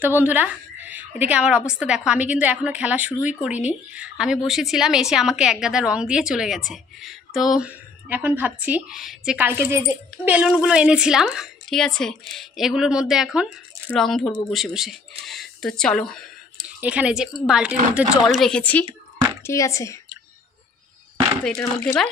তো বন্ধুরা এদিকে আমার অবস্থা দেখো, আমি কিন্তু এখনও খেলা শুরুই করিনি। আমি বসেছিলাম, এসে আমাকে এক গাদা রং দিয়ে চলে গেছে। তো এখন ভাবছি যে কালকে যে যে বেলুনগুলো এনেছিলাম, ঠিক আছে, এগুলোর মধ্যে এখন রং ভরবো বসে বসে। তো চলো, এখানে যে বালতির মধ্যে জল রেখেছি, ঠিক আছে, তো এটার মধ্যে এবার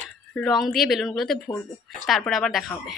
রং দিয়ে বেলুনগুলোতে ভরবো, তারপরে আবার দেখা হবে।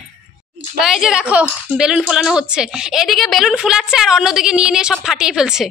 তো এই যে দেখো বেলুন ফোলানো হচ্ছে, এদিকে বেলুন ফুলাচ্ছে আর অন্যদিকে নিয়ে নিয়ে সব ফাটিয়ে ফেলছে।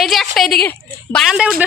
এই যে একটা এদিকে বারান্দায় উঠবে।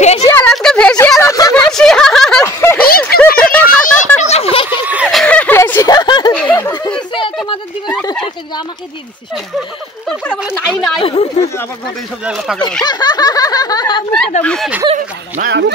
ফেসিয়াল আজকে, ফেসিয়াল হচ্ছে, ফেসিয়াল তোমাদের দিবে না, আমাকে দিয়ে দিছি সবাই বলে নাই নাই আবার কত এই সব জায়গা ফাঁকা আছে না আমি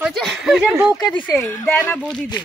হচ্ছে নিজের বউকে দিছে, দেয় না বৌদি দে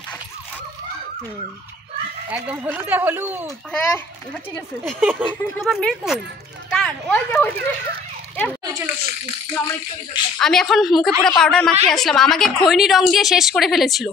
একদম হলুদে হলুদ। হ্যাঁ ঠিক আছে। তোমার মেয়ে কই? কার? ওই যে ওইদিকে। আমি এখন মুখে পুরো পাউডার মাখিয়ে আসলাম, আমাকে খৈনি রং দিয়ে শেষ করে ফেলেছিল।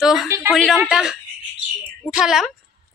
তো খৈনি রংটা উঠালাম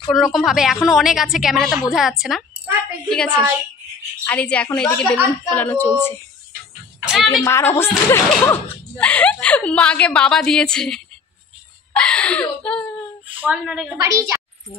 কোনো রকম ভাবে, এখনো অনেক আছে, ক্যামেরাতে বোঝা যাচ্ছে না, ঠিক আছে। আর এই যে এখন এইদিকে বেলুন ফোলানো চলছে। মার অবস্থা মাকে বাবা দিয়েছে,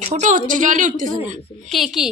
ছোট হচ্ছে, জলে উঠতেছে না। কি কি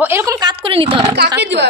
ও এরকম কাট করে নিতে হবে? কাকে দিবা?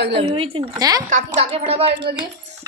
হ্যাঁ কাকে কাকে ফাটাবা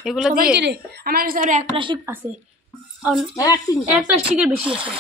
এগুলো দিয়ে? আমার কাছে আরো এক প্লাস্টিক আছে, এক প্লাস্টিকের বেশি আছে,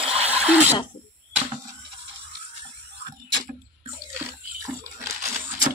3টা আছে।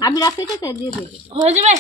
আমি রাস্তাতে দিয়ে দেব, হয়ে যাবে।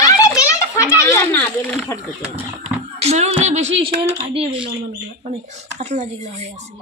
আরে বেলুনটা ফাটাইও না, বেলুন ফাটবে কেন? বেলুন বেশি সেগুলো ফাটিয়ে বেলুন মানে পাতলা যেগুলো হয়ে আছে।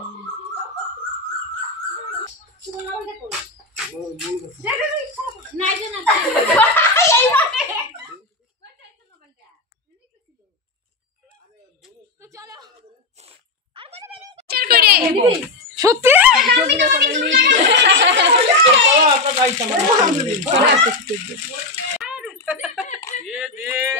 সত্যি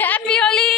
হ্যাপি হোলি।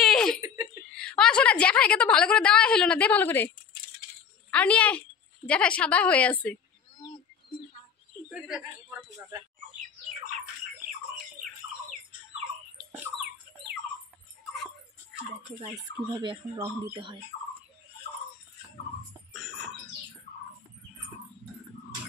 শোনা জ্যাঠাইকে তো ভালো করে দেওয়াই হলো না, দে ভালো করে। আর নিয়ে জ্যাঠাই সাদা হয়ে আছে। দেখো গাইস কিভাবে এখন রং দিতে হয়।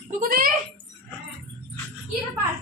টুকুদি কি ব্যাপার?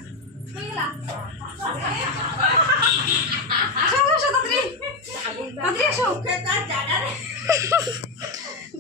কই গেলা? আসো আসো তাড়াতাড়ি তাড়াতাড়ি আসো।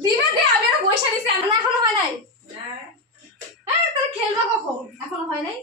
দিবে দে, আমি আর পয়সা দিছি, এখনো হয় নাই। হ্যাঁ তাহলে খেলবা কখন? এখনো হয় নাই।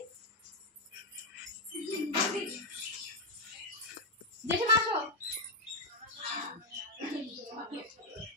জেঠিমা আসো।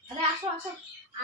আরে আসো আসো,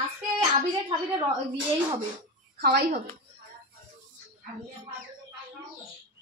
আজকে আবিরে ঠাবিরে দিয়েই হবে, খাওয়াই হবে।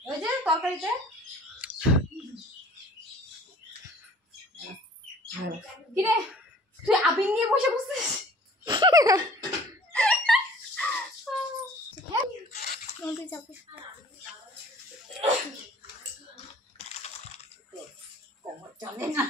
ওই যে তরকারিতে কিরে তুই আবির নিয়ে বসে বসছিস? চলে না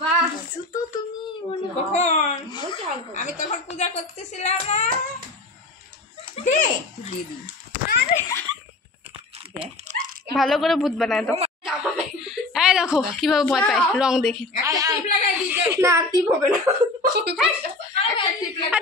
বাহ সুতো তুমি কখন? আমি তখন পূজা করতেছিলাম না। দিদি ভালো করে ভূত বানায় তো। এই দেখো কিভাবে ভয় পায় রং দেখে। না টিপ হবে না,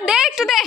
দে একটু দে।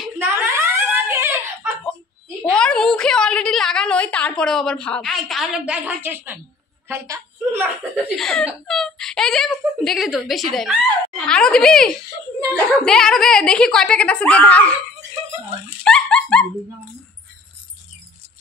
ওর মুখে অলরেডি লাগানোই, তারপরে আবার ভাব। তাহলে ব্যাগ হওয়ার চেষ্টা এই যে দেখলি তো বেশি দেয়। আরো দিবি? দে আরো দে, দেখি কয় প্যাকেট আছে, দে ঢাল।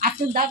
আচ্ছা দাও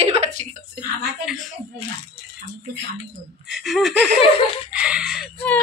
এইবার ঠিক আছে। আমাকে দিকে দে না, আমি তো জানি তো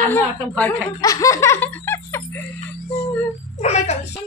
আমি এত ভয় খাই।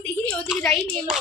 দেখিনি ওদিকে যাইনি এলো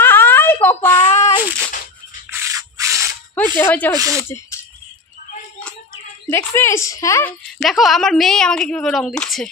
আই কপাল হয়েছে হয়েছে হয়েছে হয়েছে দেখছিস হ্যাঁ দেখো আমার মেয়ে আমাকে কিভাবে রং দিচ্ছে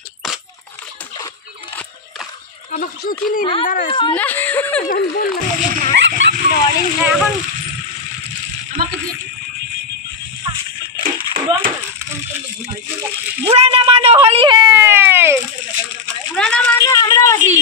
আমাকে চিনি না দাঁড়াচ্ছি না এখন আমাকে দিয়ে बुराना मानो होली है बुराना मानो अमरावती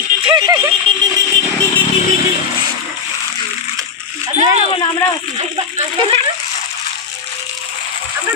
बुराना मानो अमरावती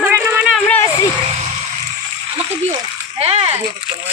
बुराना मानो अमरावती আমাকে দিও হ্যাঁ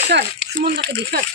চল সুমনদাকে দি চল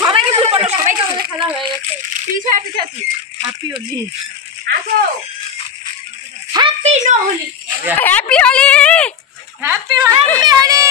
সবাইকে ফুল করো সবাইকে বলে খেলা হয়ে গেছে পিছে পিছে হ্যাপি হোলি আসো happy no Holi happy Holi happy happy Holi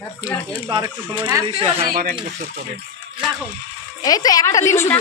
happy আরেকটু সময় দিলেই শেষ আবার এক বছর পরে রাখো এই তো একটা দিন শুধু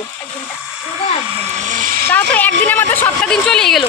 তাও তো একদিনের মধ্যে সবটা দিন চলে গেল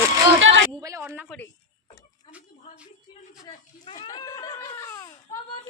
মোবাইলে অন না করে আমি তো ভাগ দিচ্ছি না করে আসছি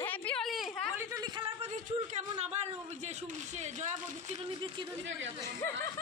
হ্যাপি হোলি হোলি টলি খেলার পরে চুল কেমন আবার যে সে জয়া বৌদি চিরুনি দিয়ে চিরুনি করে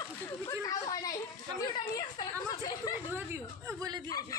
তুমি চিরুনি হয় নাই আমি ওটা নিয়ে আসতে আমার চাই তুমি ধুয়ে দিও বলে দিয়েছি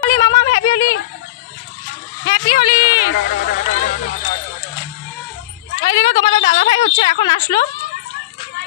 হোলি মামা হ্যাপি হোলি হ্যাপি হোলি এই দেখো তোমাদের দাদা ভাই হচ্ছে এখন আসলো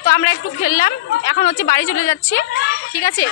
তো আমরা একটু খেললাম এখন হচ্ছে বাড়ি চলে যাচ্ছি ঠিক আছে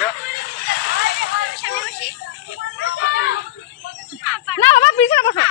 না বাবা পিছনে বসো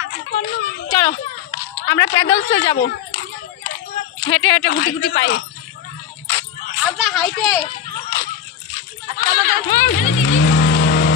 চলো আমরা প্যাডেলসে যাব হেঁটে হেঁটে গুটি গুটি পায়ে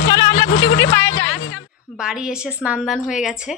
চলো আমরা গুটি গুটি পায়ে যাই বাড়ি এসে স্নান দান হয়ে গেছে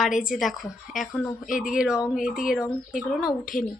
আর এই যে দেখো এখনো এইদিকে রং এগুলো না উঠেনি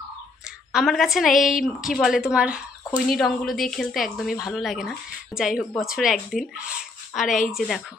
আমার কাছে না এই কি বলে তোমার খৈনি রঙগুলো দিয়ে খেলতে একদমই ভালো লাগে না যাই হোক বছরে একদিন আর এই যে দেখো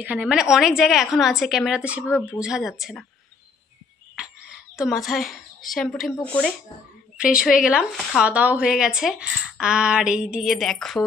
এখানে মানে অনেক জায়গায় এখনও আছে ক্যামেরাতে সেভাবে বোঝা যাচ্ছে না তো মাথায় শ্যাম্পু ট্যাম্পু করে ফ্রেশ হয়ে গেলাম খাওয়া দাওয়া হয়ে গেছে আর এইদিকে দেখো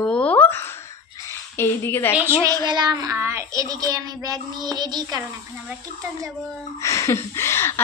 ফ্রেশ হয়ে গেলাম আর এদিকে আমি ব্যাগ নিয়ে রেডি কারণ এখন আমরা কীর্তন যাব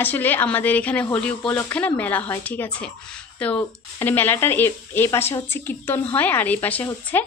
আসলে আমাদের এখানে হোলি উপলক্ষে না মেলা হয় ঠিক আছে তো মানে মেলাটার এই পাশে হচ্ছে কীর্তন হয় আর এই পাশে হচ্ছে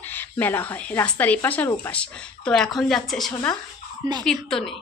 মেলা হয় রাস্তার এই পাশ আর ও পাশ তো এখন যাচ্ছে সোনা কীর্তনে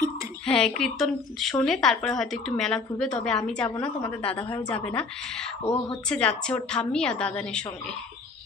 কীর্তনে হ্যাঁ কীর্তন শোনে তারপরে হয়তো একটু মেলা ঘুরবে তবে আমি যাব না তোমাদের দাদা ভাইও যাবে না ও হচ্ছে যাচ্ছে ওর ঠাম্মি আর দাদানের সঙ্গে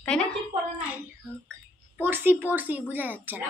তাই না পড়ছি বোঝা যাচ্ছে না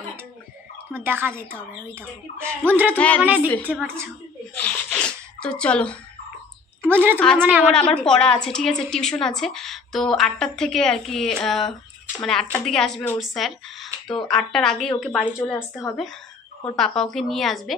তোমার দেখা যেতে হবে ওই দেখো বন্ধুরা তুমি মানে দেখতে পারছো তো চলো বন্ধুরা তুমি মানে আমার আবার পড়া আছে ঠিক আছে টিউশন আছে তো 8টার থেকে আর কি মানে 8টার দিকে আসবে ওর স্যার তো 8টার আগেই ওকে বাড়ি চলে আসতে হবে ওর পাপা ওকে নিয়ে আসবে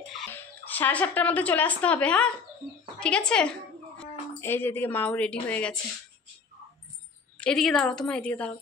7:30টার মধ্যে চলে আসতে হবে হ্যাঁ ঠিক আছে এই যে এদিকে মাও রেডি হয়ে গেছে এদিকে দাঁড়াও তোমার এদিকে দাঁড়াও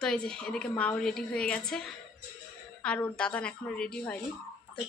তো এই যে এদিকে মাও রেডি হয়ে গেছে আর ওর দাদান এখনো রেডি হয়নি তো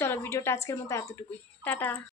চলো ভিডিওটা আজকের মতো এতটুকুই টাটা।